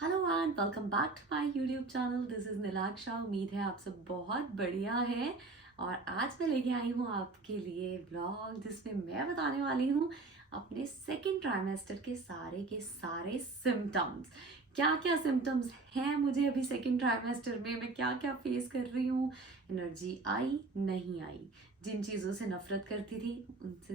Hello and welcome back to my YouTube channel. This is Neelaksha. उम्मीद है आप सब बहुत बढ़िया हैं। और आज मैं लेके आई हूँ आपके लिए व्लॉग जिसमें मैं बताने वाली हूँ अपने सेकेंड ट्राइमेस्टर के सारे सिम्टम्स। क्या क्या सिम्टम्स हैं मुझे अभी सेकेंड ट्राइमेस्टर में, मैं क्या क्या फेस कर रही हूँ, एनर्जी आई नहीं आई, जिन चीज़ों से नफरत करती थी उनसे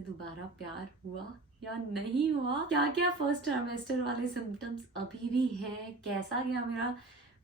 दोबारा प्यार हुआ या नहीं हुआ, क्या क्या फर्स्ट ट्राइमेस्टर वाले सिम्टम्स अभी भी हैं, कैसा गया मेरा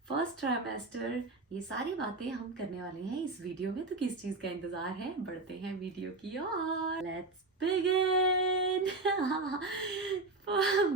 फर्स्ट ट्राइमेस्टर, ये सारी बातें हम करने वाले हैं इस वीडियो में। तो किस चीज़ का इंतज़ार है, बढ़ते हैं वीडियो की ओर। Let's begin.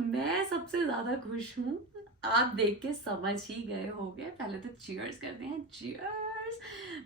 मैं सबसे ज़्यादा खुश हूँ, आप देख के समझ ही गए होंगे। पहले तो चीयर्स करते हैं, चीयर्स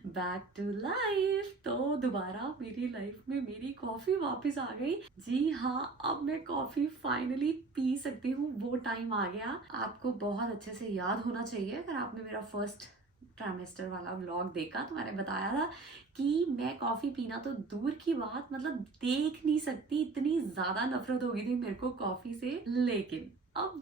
बैक टू लाइफ। तो दोबारा मेरी लाइफ में मेरी कॉफी वापस आ गई। जी हाँ, अब मैं कॉफी फाइनली पी सकती हूँ, वो टाइम आ गया। आपको बहुत अच्छे से याद होना चाहिए, अगर आपने मेरा फर्स्ट ट्राइमेस्टर वाला व्लॉग देखा तो मैंने बताया था कि मैं कॉफी पीना तो दूर की बात, मतलब देख नहीं सकती, इतनी ज्यादा नफरत हो गई थी मेरे को कॉफी से। लेकिन अब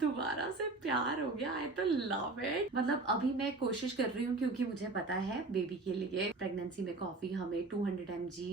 दोबारा से प्यार हो गया। आई तो लव इट। मतलब अभी मैं कोशिश कर रही हूँ, क्योंकि मुझे पता है बेबी के लिए प्रेगनेंसी में कॉफी हमें 200 mg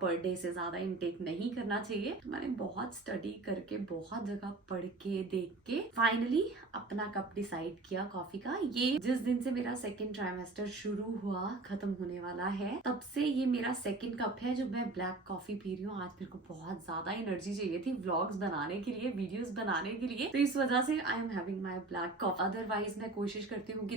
पर डे से ज्यादा इनटेक नहीं करना चाहिए। तो मैंने बहुत स्टडी करके, बहुत जगह पढ़ के, देख के फाइनली अपना कप डिसाइड किया कॉफी का। ये जिस दिन से मेरा सेकेंड ट्राइमेस्टर शुरू हुआ, खत्म होने वाला है, तब से ये मेरा सेकेंड कप है जो मैं ब्लैक कॉफी पी रही हूँ। आज मेरे को बहुत ज्यादा एनर्जी चाहिए थी व्लॉग्स बनाने के लिए, वीडियोस बनाने के लिए, तो इस वजह से I am having my black coffee. Otherwise मैं कोशिश करती हूँ कि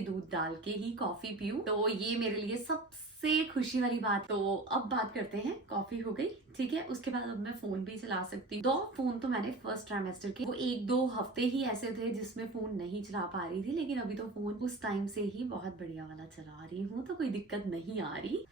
दूध डाल के ही कॉफी पीऊँ, तो ये मेरे लिए सबसे खुशी वाली बात। तो अब बात करते हैं, कॉफी हो गई, ठीक है। उसके बाद अब मैं फोन भी चला सकती हूँ। 2 फोन तो मैंने फर्स्ट ट्राइमेस्टर के वो 1-2 हफ्ते ही ऐसे थे जिसमें फोन नहीं चला पा रही थी, लेकिन अभी तो फोन उस टाइम से ही बहुत बढ़िया वाला चला रही हूँ, तो कोई दिक्कत नहीं आ रही।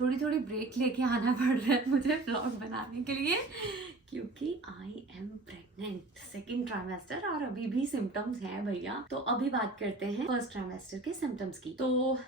थोड़ी थोड़ी ब्रेक लेके आना पड़ रहा है मुझे व्लॉग बनाने के लिए, क्योंकि I am pregnant, second trimester, और अभी भी सिम्टम्स हैं भैया। तो अभी बात करते हैं फर्स्ट ट्राइमेस्टर के सिम्टम्स की। तो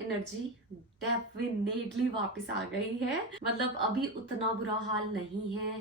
एनर्जी डेफिनेटली वापस आ गई है। मतलब अभी उतना बुरा हाल नहीं है,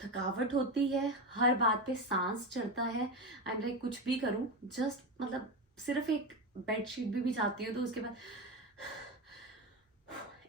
थकावट होती है, हर बात पे सांस चढ़ता है। आई एम लाइक कुछ भी करूं, जस्ट मतलब सिर्फ एक बेडशीट भी बिछाती हूँ तो उसके बाद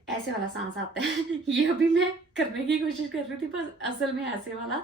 ऐसे वाला सांस आता है। ये अभी मैं करने की कोशिश कर रही थी, पर असल में ऐसे वाला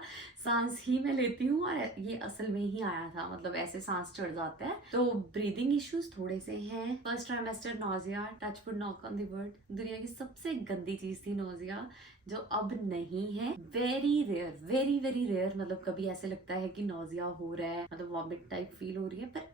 सांस ही मैं लेती हूँ, और ये असल में ही आया था, मतलब ऐसे सांस चढ़ जाता है। तो ब्रीदिंग इश्यूज थोड़े से हैं। First trimester nausea, touch wood, knock on the word, दुनिया की सबसे गंदी चीज थी नोजिया, जो अब नहीं है। Very rare, very very rare, मतलब कभी ऐसे लगता है कि नोजिया हो रहा है, मतलब वॉमिट टाइप फील हो रही है, पर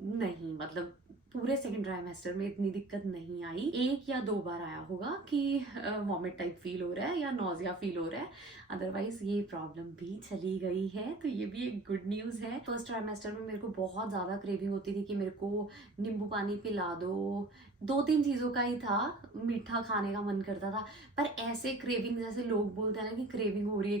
नहीं, मतलब पूरे सेकंड ट्राइमेस्टर में इतनी दिक्कत नहीं आई। 1 या 2 बार आया होगा कि वॉमिट टाइप फील हो रहा है या नोजिया फील हो रहा है, अदरवाइज ये प्रॉब्लम भी चली गई है। तो ये भी एक गुड न्यूज है। फर्स्ट ट्राइमेस्टर में मेरे को बहुत ज्यादा क्रेविंग होती थी कि मेरे को नींबू पानी पिला दो, 2-3 चीजों का ही था, मीठा खाने का मन करता था। पर ऐसे क्रेविंग जैसे लोग बोलते हैं ना कि क्रेविंग हो रही है,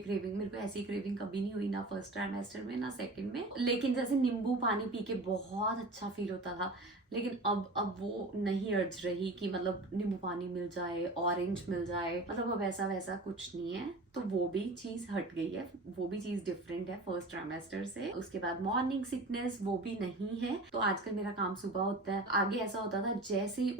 क्रेविंग, मेरे को ऐसी क्रेविंग कभी नहीं हुई, ना फर्स्ट ट्राइमेस्टर में ना सेकंड में। लेकिन जैसे नींबू पानी पी के बहुत अच्छा फील होता था, लेकिन अब वो नहीं अर्ज रही कि मतलब नींबू पानी मिल जाए, ऑरेंज मिल जाए, मतलब अब ऐसा वैसा कुछ नहीं है। तो वो भी चीज हट गई है, वो भी चीज डिफरेंट है फर्स्ट ट्राइमेस्टर से। उसके बाद मॉर्निंग सिकनेस वो भी नहीं है। तो आजकल मेरा काम सुबह होता है, आगे ऐसा होता था जैसे ही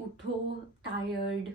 उठो टायर्ड,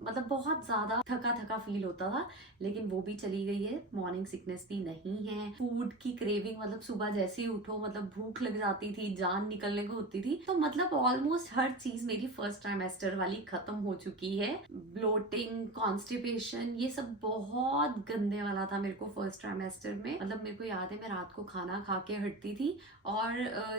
मतलब बहुत ज्यादा थका थका फील होता था, लेकिन वो भी चली गई है। मॉर्निंग सिकनेस भी नहीं है। फूड की क्रेविंग, मतलब सुबह जैसे ही उठो मतलब भूख लग जाती थी, जान निकलने को होती थी। तो मतलब ऑलमोस्ट हर चीज मेरी फर्स्ट ट्राइमेस्टर वाली खत्म हो चुकी है। ब्लोटिंग, कॉन्स्टिपेशन, ये सब बहुत गंदे वाला था मेरे को फर्स्ट ट्राइमेस्टर में। मतलब मेरे को याद है मैं रात को खाना खा के हटती थी, और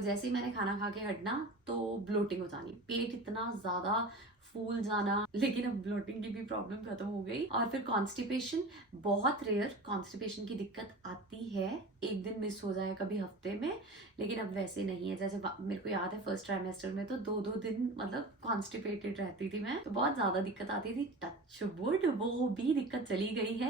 जैसे ही मैंने खाना खा के हटना तो ब्लोटिंग हो जानी, पेट इतना ज्यादा फूल जाना। लेकिन अब ब्लोटिंग की भी प्रॉब्लम खत्म हो गई। और फिर कॉन्स्टिपेशन, बहुत रेयर कॉन्स्टिपेशन की दिक्कत आती है, एक दिन मिस हो जाए कभी हफ्ते में, लेकिन अब वैसे नहीं है। जैसे मेरे को याद है फर्स्ट ट्राइमेस्टर में तो 2-2 दिन मतलब कॉन्स्टिपेटेड रहती थी मैं, तो बहुत ज्यादा दिक्कत आती थी। टच वुड वो भी दिक्कत चली गई है।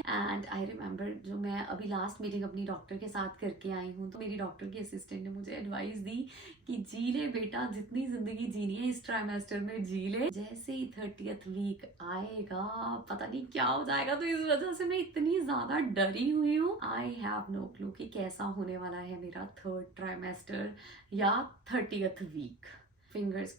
एंड आई रिमेम्बर जो मैं अभी लास्ट मीटिंग अपनी डॉक्टर के साथ करके आई हूँ, तो मेरी डॉक्टर की असिस्टेंट ने मुझे एडवाइस दी कि जी ले बेटा, जितनी जिंदगी जीनी है इस ट्राइमेस्टर में जी ले। जैसे जैसे ही 30th वीक आएगा पता नहीं क्या हो जाएगा, तो इस वजह से मैं इतनी ज्यादा डरी हुई हूँ। आई हैव नो क्लू कि कैसा होने वाला है मेरा 3rd ट्राइमेस्टर या 30th week. Fingers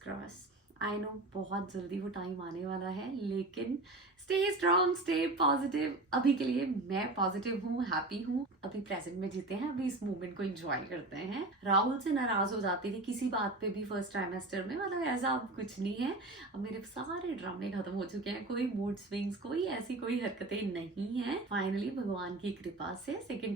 cross. I know बहुत जल्दी वो टाइम आने वाला है, लेकिन स्टे स्ट्रॉन्ग, स्टे पॉजिटिव। अभी के लिए मैं पॉजिटिव हूँ, हैप्पी हूँ। अभी प्रेजेंट में जीते हैं, अभी इस मोमेंट को एंजॉय करते हैं। राहुल से नाराज हो जाती थी किसी बात पे भी फर्स्ट ट्राइमेस्टर में, मतलब ऐसा अब कुछ नहीं है। अब मेरे सारे ड्रामे खत्म हो चुके हैं, कोई मूड स्विंग्स, कोई ऐसी कोई हरकतें नहीं है। फाइनली भगवान की कृपा से 2nd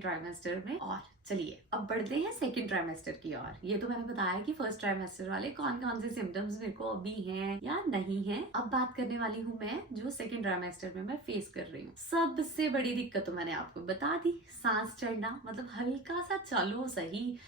ट्राइमेस्टर में। और चलिए अब बढ़ते हैं 2nd ट्राइमेस्टर की ओर। ये तो मैंने बताया कि फर्स्ट ट्राइमेस्टर वाले कौन कौन से सिम्टम्स मेरे को अभी हैं या नहीं है। अब बात करने वाली हूँ मैं जो 2nd ट्राइमेस्टर में मैं फेस कर रही हूँ। सबसे बड़ी दिक्कत तो मैंने आपको बता दी, सांस चढ़ना, मतलब हल्का सा चलो सही,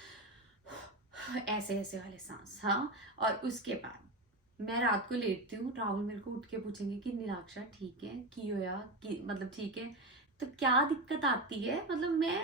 ऐसे ऐसे वाले सांस। हाँ, और उसके बाद मैं रात को लेटती हूँ, राहुल मेरे को उठ के पूछेंगे कि निराक्षा ठीक है की होया कि मतलब ठीक है, तो क्या दिक्कत आती है, मतलब मैं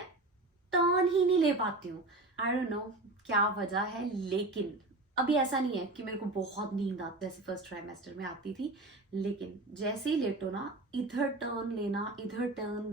टर्न ही नहीं ले पाती हूँ। आई डोंट नो क्या वजह है, लेकिन अभी ऐसा नहीं है कि मेरे को बहुत नींद आती जैसे फर्स्ट ट्राइमेस्टर में आती थी, लेकिन जैसे ही लेटो ना, इधर टर्न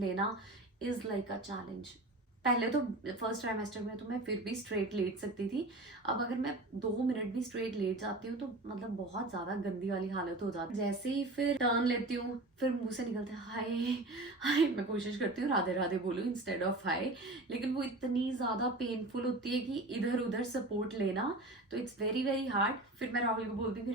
लेना इज लाइक अ चैलेंज। पहले तो फर्स्ट ट्राइमेस्टर में तो मैं फिर भी स्ट्रेट लेट सकती थी, अब अगर मैं 2 मिनट भी स्ट्रेट लेट जाती हूँ तो मतलब बहुत ज्यादा गंदी वाली हालत हो जाती है। जैसे ही फिर टर्न लेती हूँ, फिर मुंह से निकलता है हाय हाय, मैं कोशिश करती हूँ राधे राधे बोलूँ इंस्टेड ऑफ हाय, लेकिन वो इतनी ज्यादा पेनफुल होती है कि इधर उधर सपोर्ट लेना, तो इट्स वेरी वेरी हार्ड। फिर मैं राहुल को बोलती हूँ कि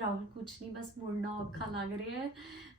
राहुल कुछ नहीं, बस मुड़ना औखा लग रही है।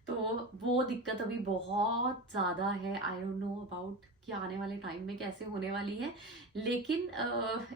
तो वो दिक्कत अभी बहुत ज़्यादा है। आई डोंट नो अबाउट कि आने वाले टाइम में कैसे होने वाली है, लेकिन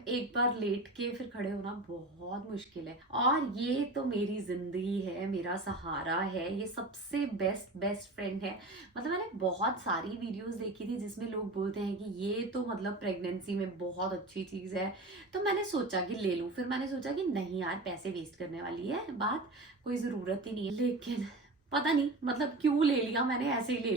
एक बार लेट के फिर खड़े होना बहुत मुश्किल है। और ये तो मेरी जिंदगी है, मेरा सहारा है, ये सबसे बेस्ट बेस्ट फ्रेंड है। मतलब मैंने बहुत सारी वीडियोस देखी थी जिसमें लोग बोलते हैं कि ये तो मतलब प्रेगनेंसी में बहुत अच्छी चीज़ है, तो मैंने सोचा कि ले लूँ। फिर मैंने सोचा कि नहीं यार, पैसे वेस्ट करने वाली है बात, कोई ज़रूरत ही नहीं है। लेकिन पता नहीं मतलब क्यों ले लिया मैंने, ऐसे ही ले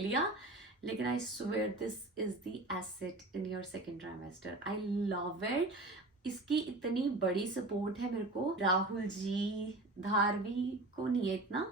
लिया। लेकिन I swear this is the asset in your 2nd trimester. I love it. इसकी इतनी बड़ी सपोर्ट है मेरे को, राहुल जी, धारवी को नहीं है इतना,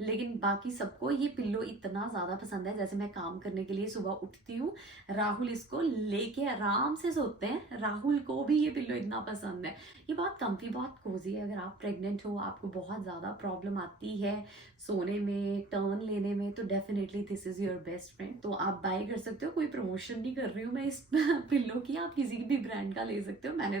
लेकिन बाकी सबको ये पिल्लो इतना ज़्यादा पसंद है। जैसे मैं काम करने के लिए सुबह उठती हूँ, राहुल इसको लेके आराम से सोते हैं, राहुल को भी ये पिल्लो इतना पसंद है। ये बहुत कम्फी, बहुत कोजी है। अगर आप प्रेग्नेंट हो, आपको बहुत ज़्यादा प्रॉब्लम आती है सोने में, टर्न लेने में, तो definitely this is your best friend. तो आप बाय कर सकते हो, कोई प्रमोशन नहीं कर रही हूँ मैं इस पिल्लो की, आप किसी भी ब्रांड का ले सकते हो। मैंने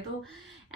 तो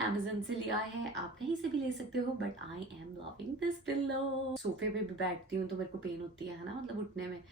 Amazon से लिया है, आप कहीं से भी ले सकते हो, but I am loving this pillow. सोफे पे भी बैठती हूँ तो मेरे को पेन होती है ना, मतलब उठने में,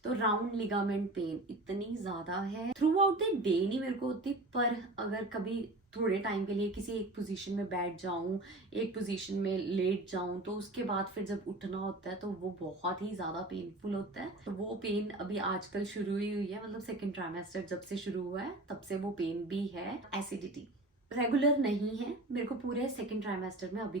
तो राउंड लिगामेंट पेन इतनी ज़्यादा है। थ्रू आउट द डे नहीं मेरे को होती, पर अगर कभी थोड़े टाइम के लिए किसी एक पोजीशन में बैठ जाऊं, एक पोजीशन में लेट जाऊं, तो उसके बाद फिर जब उठना होता है तो वो बहुत ही ज़्यादा पेनफुल होता है। तो वो पेन अभी आजकल शुरू ही हुई है, मतलब 2nd ट्राइमेस्टर जब से शुरू हुआ है तब से वो पेन भी है। एसिडिटी रेगुलर नहीं है मेरे को, पूरे 2nd ट्राइमेस्टर में अभी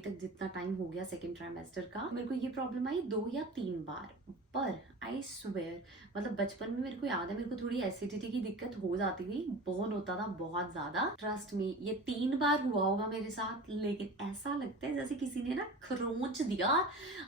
तक जितना टाइम हो गया 2nd ट्राइमेस्टर का, मेरे को ये प्रॉब्लम आई 2 या 3 बार। पर आई स्वेयर, मतलब बचपन में मेरे को याद है, मेरे को थोड़ी एसिडिटी की दिक्कत हो जाती थी, बहुत होता था बहुत ज्यादा। ट्रस्ट मी, ये 3 बार हुआ होगा मेरे साथ, लेकिन ऐसा लगता है जैसे किसी ने ना खरोंच दिया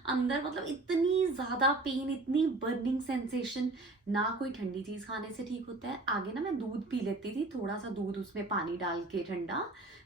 अंदर, मतलब इतनी ज्यादा पेन, इतनी बर्निंग सेंसेशन। ना कोई ठंडी चीज खाने से ठीक होता है। आगे ना मैं दूध पी लेती थी, थोड़ा सा दूध उसमें पानी डाल के ठंडा,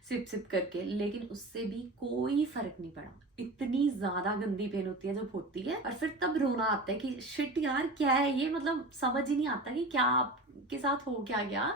सिप सिप करके, लेकिन उससे भी कोई फर्क नहीं पड़ा। इतनी ज्यादा गंदी पेन होती है जब होती है, और फिर तब रोना आता है कि शिट यार क्या है ये, मतलब समझ ही नहीं आता कि क्या आपके साथ हो क्या गया।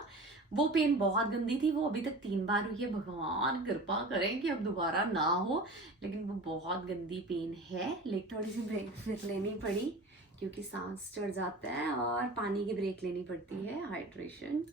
वो पेन बहुत गंदी थी, वो अभी तक 3 बार हुई है, भगवान कृपा करें कि अब दोबारा ना हो, लेकिन वो बहुत गंदी पेन है। लेकिन थोड़ी सी ब्रेक फिर लेनी पड़ी क्योंकि सांस चढ़ जाता है, और पानी की ब्रेक लेनी पड़ती है, हाइड्रेशन।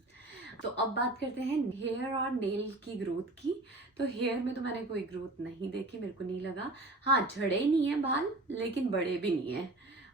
तो अब बात करते हैं हेयर और नेल की ग्रोथ की। तो हेयर में तो मैंने कोई ग्रोथ नहीं देखी, मेरे को नहीं लगा। हाँ, झड़े नहीं है बाल, लेकिन बड़े भी नहीं है।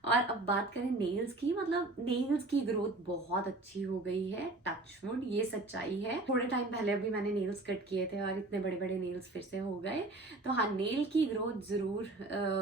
और अब बात करें नेल्स की, मतलब नेल्स की ग्रोथ बहुत अच्छी हो गई है, टचवुड, ये सच्चाई है। थोड़े टाइम पहले अभी मैंने नेल्स कट किए थे और इतने बड़े बड़े नेल्स फिर से हो गए। तो हाँ, नेल की ग्रोथ जरूर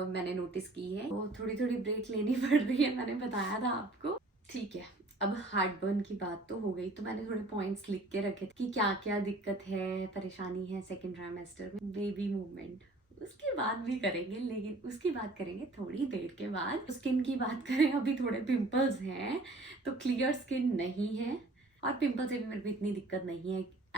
मैंने नोटिस की है। तो थोड़ी थोड़ी ब्रेक लेनी पड़ रही है, मैंने बताया था आपको। ठीक है, अब हार्ट बर्न की बात तो हो गई, तो मैंने थोड़े पॉइंट्स लिख के रखे थे कि क्या क्या दिक्कत है, परेशानी है 2nd ट्राइमेस्टर में। बेबी मूवमेंट, उसकी बात भी करेंगे, लेकिन उसकी बात करेंगे थोड़ी देर के बाद। स्किन की बात करें, अभी थोड़े पिंपल्स हैं, तो क्लियर स्किन नहीं है, और पिंपल से भी मेरे को इतनी दिक्कत नहीं है,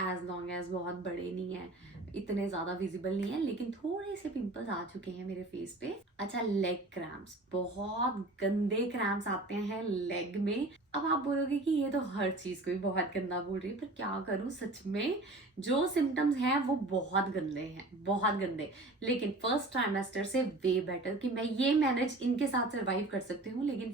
एज लॉन्ग एज बहुत बड़े नहीं है, इतने ज़्यादा विजिबल नहीं है, लेकिन थोड़े से पिंपल्स आ चुके हैं मेरे फेस पे। अच्छा, लेग क्रैम्प्स, बहुत गंदे क्रैम्प्स आते हैं लेग में। अब आप बोलोगे कि ये तो हर चीज़ को ही बहुत गंदा बोल रही है, पर क्या करूँ, सच में जो सिम्टम्स हैं वो बहुत गंदे हैं, बहुत गंदे। लेकिन फर्स्ट ट्राइमेस्टर से वे बेटर, कि मैं ये मैनेज इनके साथ सर्वाइव कर सकती हूँ, लेकिन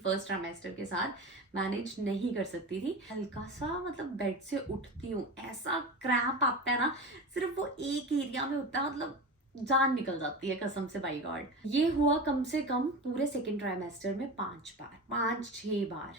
फर्स्ट ट्राइमेस्टर के साथ मैनेज नहीं कर सकती थी। हल्का सा मतलब बेड से उठती हूँ, ऐसा क्रैम्प आता है ना, सिर्फ वो एक एरिया में होता है, मतलब जान निकल जाती है कसम से, बाई गॉड। ये हुआ कम से कम पूरे सेकेंड ट्राइमेस्टर में 5 बार, 5-6 बार,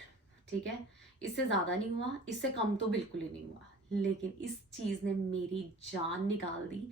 ठीक है। इससे ज्यादा नहीं हुआ, इससे कम तो बिल्कुल ही नहीं हुआ, लेकिन इस चीज ने मेरी जान निकाल दी।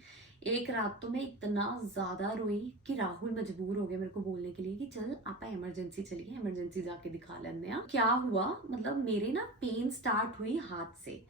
एक रात तो मैं इतना ज्यादा रोई कि राहुल मजबूर हो गए मेरे को बोलने के लिए कि चल आप इमरजेंसी चलिए, इमरजेंसी जाके दिखा लेते हैं। क्या हुआ, मतलब मेरे ना पेन स्टार्ट हुई हाथ से,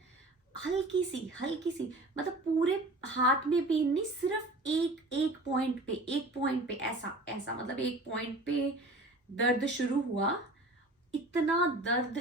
हल्की सी, मतलब पूरे हाथ में पेन नहीं, सिर्फ एक एक पॉइंट पे, एक पॉइंट पे, ऐसा ऐसा, मतलब एक पॉइंट पे दर्द शुरू हुआ। इतना दर्द,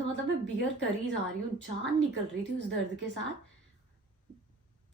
मतलब मैं बियर कर ही जा रही हूँ, जान निकल रही थी उस दर्द के साथ।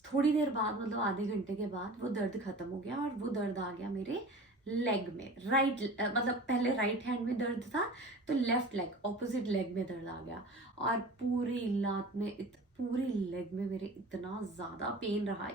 थोड़ी देर बाद, मतलब आधे घंटे के बाद, वो दर्द खत्म हो गया, और वो दर्द आ गया मेरे लेग में, मतलब पहले राइट हैंड में दर्द था, तो लेफ्ट लेग, ऑपोजिट लेग में दर्द आ गया, और पूरी लात में पूरी लेग में मेरे इतना ज़्यादा पेन रहा,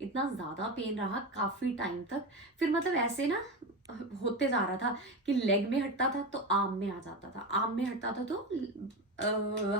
इतना ज़्यादा पेन रहा काफ़ी टाइम तक। फिर मतलब ऐसे ना होते जा रहा था कि लेग में हटता था तो आर्म में आ जाता था, आर्म में हटता था तो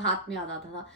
हाथ में आ जाता था।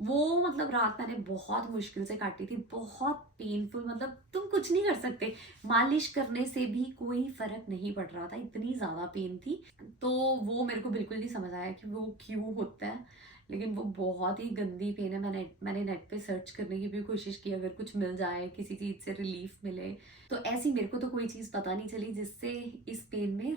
वो मतलब रात मैंने बहुत मुश्किल से काटी थी, बहुत पेनफुल, मतलब तुम कुछ नहीं कर सकते, मालिश करने से भी कोई फर्क नहीं पड़ रहा था, इतनी ज्यादा पेन थी। तो वो मेरे को बिल्कुल नहीं समझ आया कि वो क्यों होता है, लेकिन वो बहुत ही गंदी पेन है। मैंने नेट पे सर्च करने की भी कोशिश की, अगर कुछ मिल जाए, किसी चीज से रिलीफ मिले, तो ऐसी मेरे को तो कोई चीज पता नहीं चली जिससे इस पेन में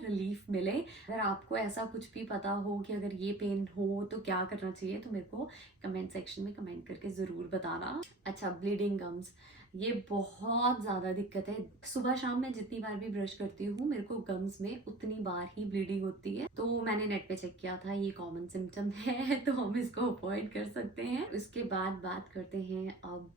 रिलीफ मिले। अगर आपको ऐसा कुछ भी पता हो कि अगर ये पेन हो तो क्या करना चाहिए, तो मेरे को कमेंट सेक्शन में कमेंट करके ज़रूर बताना। अच्छा, ब्लीडिंग गम्स, ये बहुत ज़्यादा दिक्कत है। सुबह शाम मैं जितनी बार भी ब्रश करती हूँ, मेरे को गम्स में उतनी बार ही ब्लीडिंग होती है। तो मैंने नेट पे चेक किया था, ये कॉमन सिम्टम है, तो हम इसको अवॉइड कर सकते हैं। उसके बाद बात करते हैं अब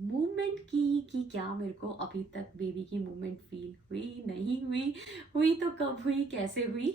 मूवमेंट की, कि क्या मेरे को अभी तक बेबी की मूवमेंट फील हुई, नहीं हुई, हुई तो कब हुई, कैसे हुई।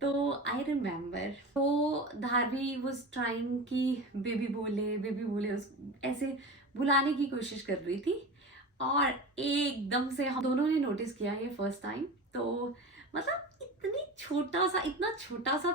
तो आई रिमेम्बर, तो धारवी वॉज ट्राइंग कि बेबी बोले, उस ऐसे बुलाने की कोशिश कर रही थी, और एकदम से हम दोनों ने नोटिस किया ये फर्स्ट टाइम। तो मतलब इतना छोटा सा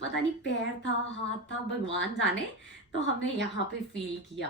पता नहीं पैर था, हाथ था, भगवान जाने, तो हमने यहाँ पे फील किया।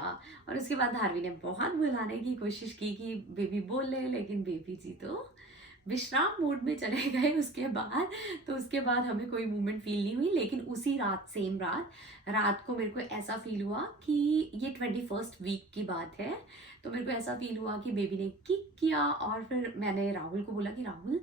और उसके बाद धारवी ने बहुत बुलाने की कोशिश की कि बेबी बोले, लेकिन बेबी जी तो विश्राम मोड में चले गए उसके बाद। तो उसके बाद हमें कोई मूवमेंट फील नहीं हुई, लेकिन उसी रात, सेम रात को मेरे को ऐसा फील हुआ कि ये 21st वीक की बात है। तो मेरे को ऐसा फील हुआ कि बेबी ने किक किया, और फिर मैंने राहुल को बोला कि Rahul,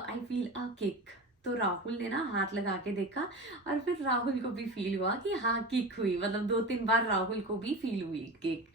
I feel a kick. तो राहुल ने ना हाथ लगा के देखा, और फिर राहुल को भी फील हुआ कि हाँ किक हुई, मतलब 2-3 बार राहुल को भी फील हुई किक।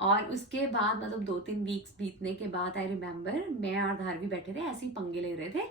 और उसके बाद मतलब 2-3 वीक्स बीतने के बाद आई रिमेम्बर, मैं और धारवी बैठे थे, ऐसे ही पंगे ले रहे थे,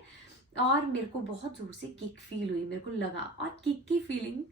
और मेरे को बहुत जोर से किक फील हुई, मेरे को लगा। और किक की फीलिंग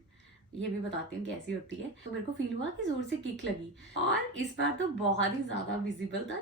ये भी बताती हूँ कैसी होती है। तो मेरे को फील हुआ कि जोर से किक लगी, और इस बार तो बहुत ही ज्यादा विजिबल था,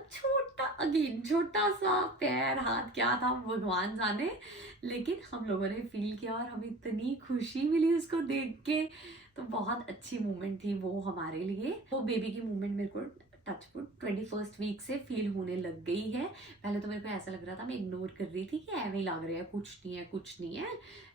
छोटा सा पैर, हाथ, क्या था भगवान जाने, लेकिन हम लोगों ने फील किया, और हमें इतनी खुशी मिली उसको देख के। तो बहुत अच्छी मोमेंट थी वो हमारे लिए। तो बेबी की मोमेंट मेरे को टचवुड 21st वीक से फील होने लग गई है। पहले तो मेरे को ऐसा लग रहा था, मैं इग्नोर कर रही थी कि ऐਵੇਂ ही लग रहा है, कुछ नहीं है,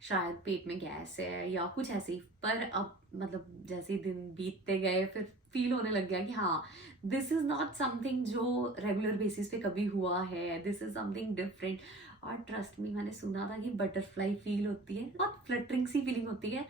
शायद पेट में गैस है या कुछ ऐसे ही। पर अब मतलब जैसे दिन बीतते गए, फिर फील होने लग गया कि हाँ, दिस इज नॉट समथिंग जो रेगुलर बेसिस पे कभी हुआ है, दिस इज समथिंग डिफरेंट। और ट्रस्ट मी, मैंने सुना था कि बटरफ्लाई फील होती है, बहुत फ्लटरिंग सी फीलिंग होती है।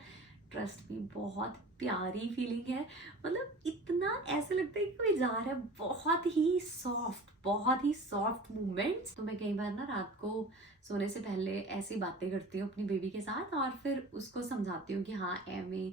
ट्रस्ट मी, बहुत प्यारी फीलिंग है, मतलब इतना ऐसे लगता है कि कोई जा रहा है, बहुत ही सॉफ्ट मूवमेंट्स। तो मैं कई बार ना रात को सोने से पहले ऐसी बातें करती हूँ अपनी बेबी के साथ, और फिर उसको समझाती हूँ कि हाँ, एमे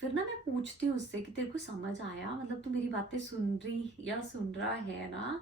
फिर ना मैं पूछती हूँ उससे कि तेरे को समझ आया, मतलब तू मेरी बातें सुन रही या सुन रहा है ना?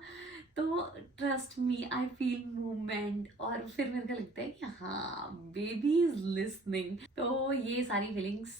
तो trust me I feel movement, और फिर मेरे को लगता है कि हाँ बेबी इज लिसनिंग। तो ये सारी फीलिंग्स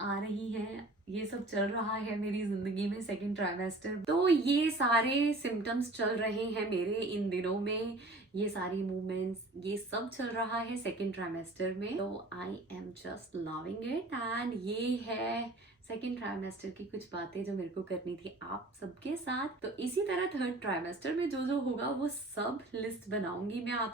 आ रही हैं, ये सब चल रहा है मेरी जिंदगी में सेकंड ट्राइमेस्टर। तो ये सारे सिम्टम्स चल रहे हैं मेरे इन दिनों में, ये सारी मूवमेंट्स, ये सब चल रहा है सेकंड ट्राइमेस्टर में। तो I am just loving it, and ये है सेकेंड ट्राइमेस्टर की कुछ बातें जो मेरे को करनी थी आप सबके साथ। तो इसी तरह थर्ड ट्राइमेस्टर में जो जो होगा वो सब लिस्ट बनाऊंगी मैं आप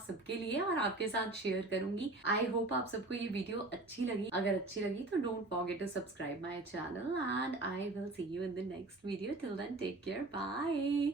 सबके लिए और आपके साथ शेयर करूंगी। आई होप आप सबको ये वीडियो अच्छी लगी। अगर अच्छी लगी तो don't forget to subscribe my channel, and I will see you in the next video. Till then take care, bye.